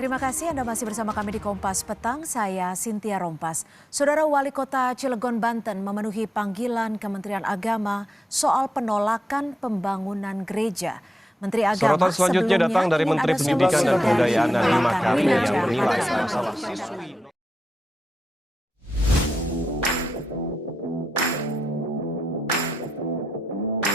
Terima kasih Anda masih bersama kami di Kompas Petang, saya Cynthia Rompas. Saudara Wali Kota Cilegon, Banten memenuhi panggilan Kementerian Agama soal penolakan pembangunan gereja. Menteri Agama sorotan selanjutnya datang dari Menteri Pendidikan dan Kebudayaan Nadiem Makarim yang menilai masalah siswi.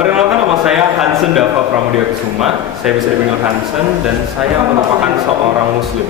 Perkenalkan, nama saya Hansen Dava Pramudia Kusuma. Saya bisa dipanggil Hansen dan saya merupakan seorang Muslim.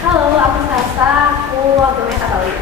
Halo, aku Sasa, aku agamanya Katolik.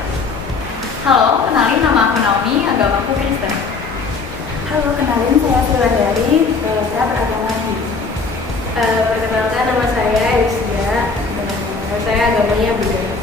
Halo, kenalin nama aku Naomi, agamaku Kristen. Halo, kenalin saya Sulandari, saya beragama Hindu. Perkenalkan, nama saya Elisya dan saya agamanya Buddha.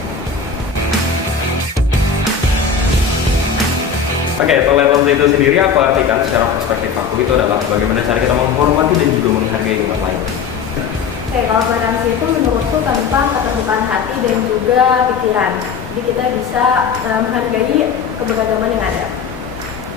Oke, toleransi itu sendiri aku artikan secara perspektif aku itu adalah bagaimana cara kita menghormati dan juga menghargai umat lain. Oke, kalau toleransi itu menurutku tentang keterbukaan hati dan juga pikiran. Jadi kita bisa menghargai keberagaman yang ada.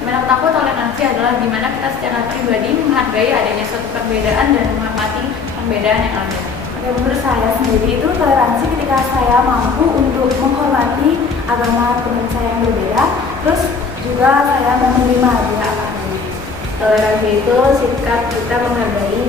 Menurut aku toleransi adalah dimana kita secara pribadi menghargai adanya suatu perbedaan dan menghormati perbedaan yang ada. Oke, menurut saya sendiri itu toleransi ketika saya mampu untuk menghormati agama teman saya yang berbeda, terus juga saya menerima dia agamanya. Toleransi itu sikap kita menghargai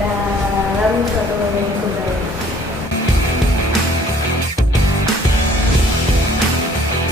dalam suatu kebudayaan.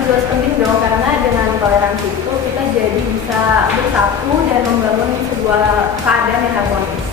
Juga penting dong, karena dengan toleransi itu kita jadi bisa bersatu dan membangun sebuah keadaan yang harmonis.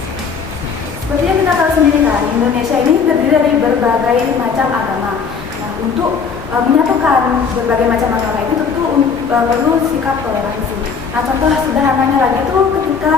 Seperti yang kita tahu sendiri kan, Indonesia ini terdiri dari berbagai macam agama. Nah, untuk menyatukan berbagai macam agama itu tentu perlu sikap toleransi. Nah, contoh sederhananya lagi itu ketika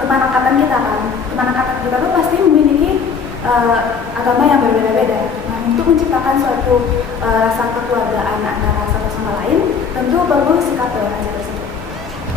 teman angkatan kita tuh pasti memiliki agama yang berbeda-beda. Nah, untuk menciptakan suatu rasa kekeluargaan antara satu sama lain, tentu perlu sikap toleransi tersebut.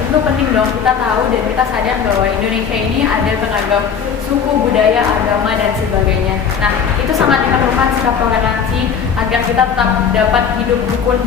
Tentu penting dong kita tahu dan kita sadar bahwa Indonesia ini ada beragam suku, budaya, agama, dan sebagainya. Nah, itu sangat diperlukan sikap toleransi agar kita tetap dapat hidup rukun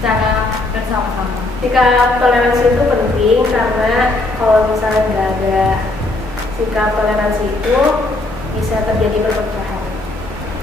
secara bersama-sama. Sikap toleransi itu penting karena kalau misalnya nggak ada sikap toleransi itu bisa terjadi perpecahan.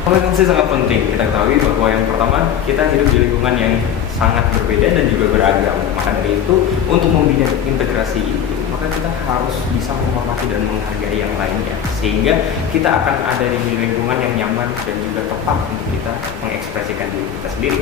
Toleransi sangat penting. Kita ketahui bahwa yang pertama, kita hidup di lingkungan yang sangat berbeda dan juga beragam. Maka dari itu, untuk membina integrasi itu, maka kita harus bisa menghormati dan menghargai yang lainnya. Sehingga kita akan ada di lingkungan yang nyaman dan juga tepat untuk kita mengekspresikan diri kita sendiri.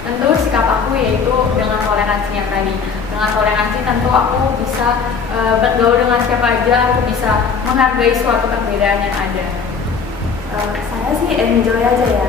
Tentu sikap aku yaitu dengan toleransi yang tadi. Dengan toleransi tentu aku bisa bergaul dengan siapa aja, aku bisa menghargai suatu perbedaan yang ada. Saya sih enjoy aja ya,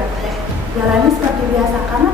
jalani seperti biasa karena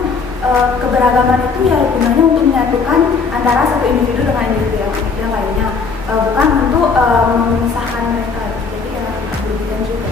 keberagaman itu ya gunanya untuk menyatukan antara satu individu dengan individu yang lainnya, bukan untuk memisahkan mereka. Jadi ya berbeda juga.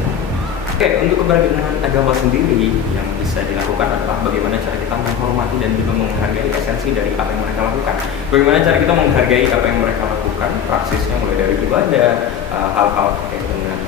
Oke, untuk keberagaman agama sendiri yang bisa dilakukan adalah bagaimana cara kita menghormati dan juga menghargai esensi dari apa yang mereka lakukan. Bagaimana cara kita menghargai apa yang mereka lakukan, praksisnya mulai dari ibadah, hal-hal terkait dengan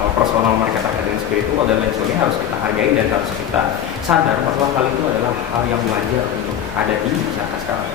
hal personal mereka terkait dengan spiritual dan lain sebagainya harus kita hargai dan harus kita sadar bahwa hal itu adalah hal yang wajar untuk ada di masyarakat sekarang.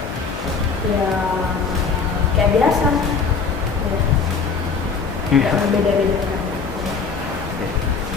Ya kayak biasa, ya beda-beda.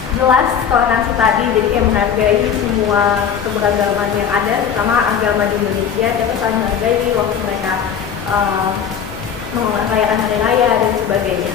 Jelas toleransi tadi, jadi kayak menghargai semua keberagaman yang ada, terutama agama di Indonesia. Kita saling menghargai waktu mereka merayakan hari raya dan sebagainya.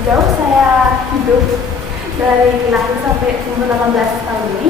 Sejauh saya hidup dari lahir sampai umur 18 tahun ini,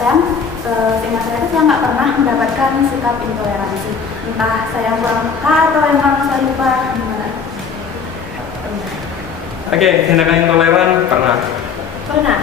seingat saya saya nggak pernah mendapatkan sikap intoleransi. Entah saya kurang peka atau emang saya lupa gimana. Oke, tindakan intoleran pernah. Pernah.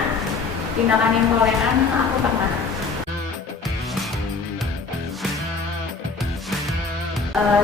Tindakan intoleran aku pernah.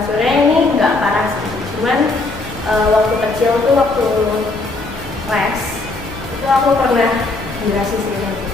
Sebenarnya ini nggak parah sih, cuman waktu kecil tuh waktu les itu aku pernah dirasisme.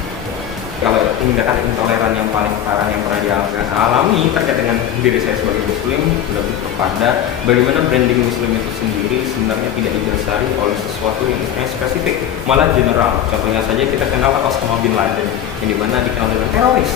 Kalau tindakan intoleran yang paling parah yang pernah dialami terkait dengan diri saya sebagai muslim lebih kepada bagaimana branding muslim itu sendiri sebenarnya tidak didasari oleh sesuatu yang spesifik, malah general. Contohnya saja kita kenal Osama bin Laden yang dimana dikenal dengan teroris.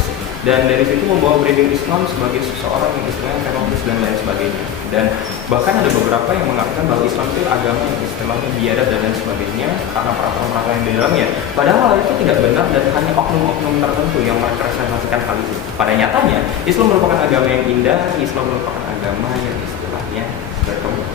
dan dari situ membawa branding Islam sebagai seseorang yang istilahnya teroris dan lain sebagainya. Dan bahkan ada beberapa yang mengatakan bahwa Islam itu agama yang istilahnya biadab dan lain sebagainya karena peraturan-peraturan yang di dalamnya. Padahal hal itu tidak benar dan hanya oknum-oknum tertentu yang merepresentasikan hal itu. Pada nyatanya, Islam merupakan agama yang indah, Islam merupakan agama yang istilahnya berkembang.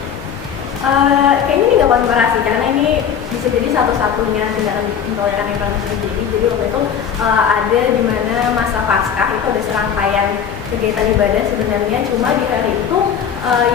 Kayaknya ini nggak konspirasi karena ini bisa jadi satu-satunya tindakan intoleran yang pernah terjadi. Jadi waktu itu ada di mana masa Paskah itu ada serangkaian kegiatan ibadah sebenarnya, cuma di hari itu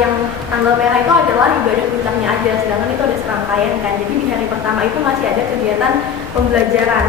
yang tanggal merah itu adalah ibadah puncaknya aja, sedangkan itu ada serangkaian kan. Jadi di hari pertama itu masih ada kegiatan pembelajaran,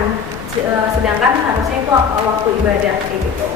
sedangkan harusnya itu waktu ibadah kayak gitu.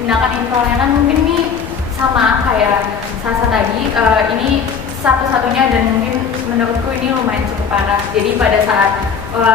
Tindakan intoleran mungkin nih sama kayak Sasa tadi, ini satu-satunya dan mungkin menurutku ini lumayan cukup parah. Jadi pada saat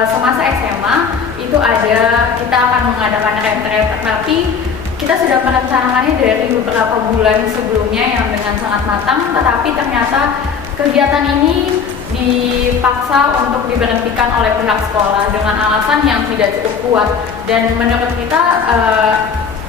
semasa SMA itu ada, kita akan mengadakan retret, tapi kita sudah merencanakannya dari beberapa bulan sebelumnya yang dengan sangat matang, tetapi ternyata kegiatan ini dipaksa untuk diberhentikan oleh pihak sekolah dengan alasan yang tidak cukup kuat, dan menurut kita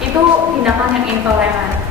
itu tindakan yang intoleran.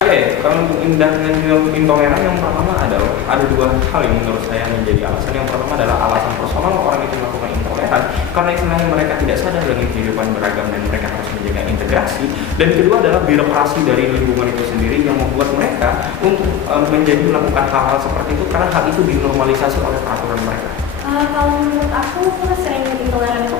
Oke, kalau untuk tindakan intoleran yang pertama adalah ada dua hal yang menurut saya menjadi alasan. Yang pertama adalah alasan personal orang itu melakukan intoleran karena istilahnya mereka tidak sadar dengan kehidupan beragam dan mereka harus menjaga integrasi. Dan kedua adalah birokrasi dari lingkungan itu sendiri yang membuat mereka untuk menjadi melakukan hal-hal seperti itu karena hal itu dinormalisasi oleh peraturan mereka. Kalau menurut aku sering intoleran itu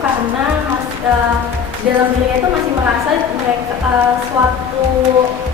karena dalam dirinya itu masih merasa mereka suatu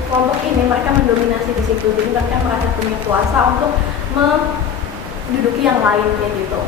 kelompok ini mereka mendominasi di situ, jadi mereka merasa punya kuasa untuk menduduki yang lain kayak gitu.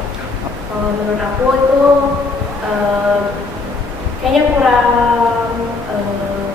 Menurut aku itu kayaknya kurang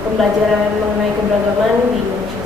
pembelajaran mengenai keberagaman di Indonesia.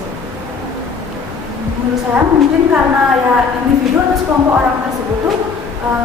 Menurut saya mungkin karena ya individu atau sekelompok orang tersebut tuh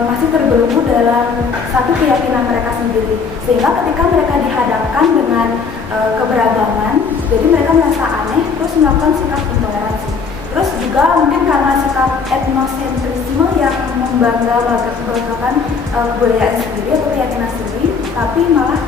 masih terbelenggu dalam satu keyakinan mereka sendiri, sehingga ketika mereka dihadapkan dengan keberagaman, jadi mereka merasa aneh terus melakukan sikap intoleransi. Terus juga mungkin karena sikap etnosentrisme yang membanggakan kebudayaan sendiri atau keyakinan sendiri, tapi malah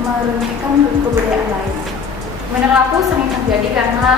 meremehkan kebudayaan lain. Menurut aku sering terjadi karena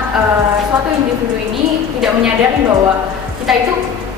suatu individu ini tidak menyadari bahwa kita itu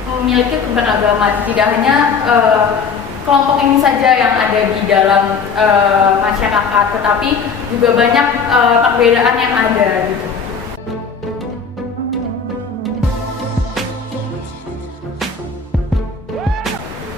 memiliki keberagaman, tidak hanya kelompok ini saja yang ada di dalam masyarakat, tetapi juga banyak perbedaan yang ada gitu.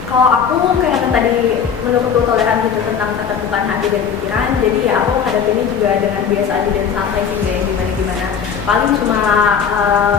Kalau aku karena tadi menurutku toleransi itu tentang keterbukaan hati dan pikiran, jadi ya aku menghadapi ini juga dengan biasa aja dan santai sih, gak yang gimana-gimana. Paling cuma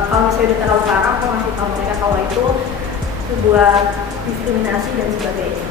kalau misalnya udah terlalu parah, aku ngasih tahu mereka kalau itu sebuah diskriminasi dan sebagainya.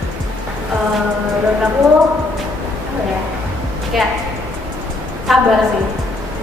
Menurut aku apa ya, kayak sabar sih,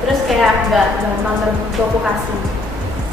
terus kayak nggak gampang terprovokasi.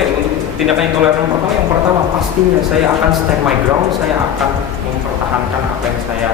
Untuk tindakan intoleran pertama, yang pertama pastinya saya akan stand my ground, saya akan mempertahankan apa yang saya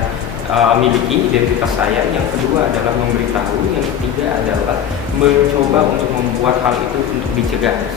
miliki, identitas saya. Yang kedua adalah memberitahu, yang ketiga adalah mencoba untuk membuat hal itu untuk dicegah,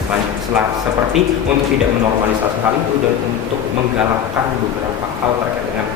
seperti untuk tidak menormalisasi hal itu dan untuk menggalakkan beberapa hal terkait dengan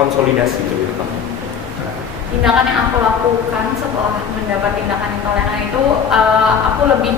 konsolidasi gitu. Tindakan yang aku lakukan setelah mendapat tindakan intoleran itu, aku lebih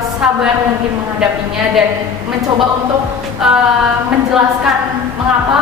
sabar mungkin menghadapinya dan mencoba untuk menjelaskan mengapa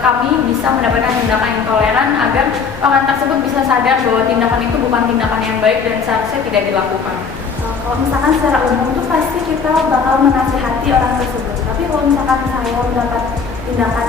kami bisa mendapatkan tindakan intoleran agar orang tersebut bisa sadar bahwa tindakan itu bukan tindakan yang baik dan seharusnya tidak dilakukan. Kalau misalkan secara umum tuh pasti kita bakal menasihati orang tersebut, tapi kalau misalkan saya mendapat tindakan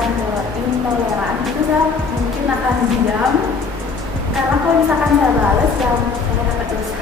intoleran itu saya mungkin akan diam, karena kalau misalkan saya balas ya saya dapat dosa.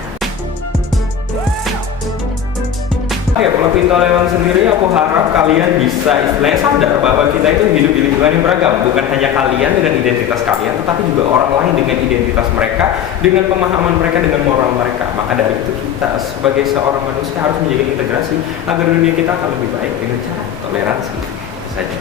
Ya, kalau intoleran sendiri aku harap kalian bisa istilahnya sadar bahwa kita itu hidup di lingkungan yang beragam. Bukan hanya kalian dengan identitas kalian, tetapi juga orang lain dengan identitas mereka, dengan pemahaman mereka, dengan moral mereka. Maka dari itu kita sebagai seorang manusia harus menjaga integrasi agar dunia kita akan lebih baik dengan cara toleransi. Itu saja.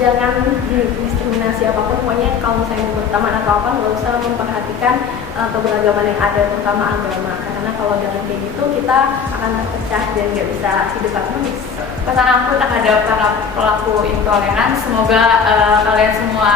Jangan diskriminasi apapun, pokoknya kalau misalnya mau berteman atau apa nggak usah memperhatikan keberagaman yang ada, terutama agama, karena kalau dengan kayak gitu kita akan terpecah dan nggak bisa hidup harmonis. Pesan aku terhadap para pelaku intoleran, semoga kalian semua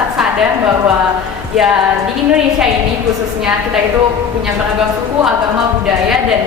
tersadar bahwa ya di Indonesia ini khususnya kita itu punya beragam suku, agama, budaya, dan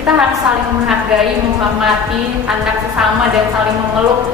kita harus saling menghargai, menghormati antar sesama dan saling memeluk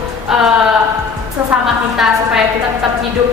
sesama kita supaya kita tetap hidup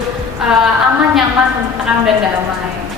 aman, nyaman, tenang, dan damai.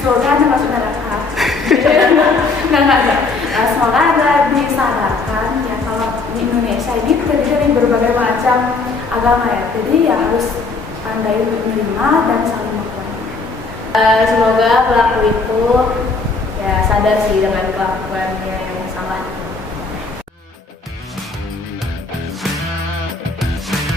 Semoga Anda masuk neraka. Enggak. Semoga Anda disadarkan ya kalau di Indonesia ini terdiri dari berbagai macam agama ya. Jadi ya harus pandai menerima dan saling menghormati. Semoga pelaku itu ya sadar sih dengan kelakuannya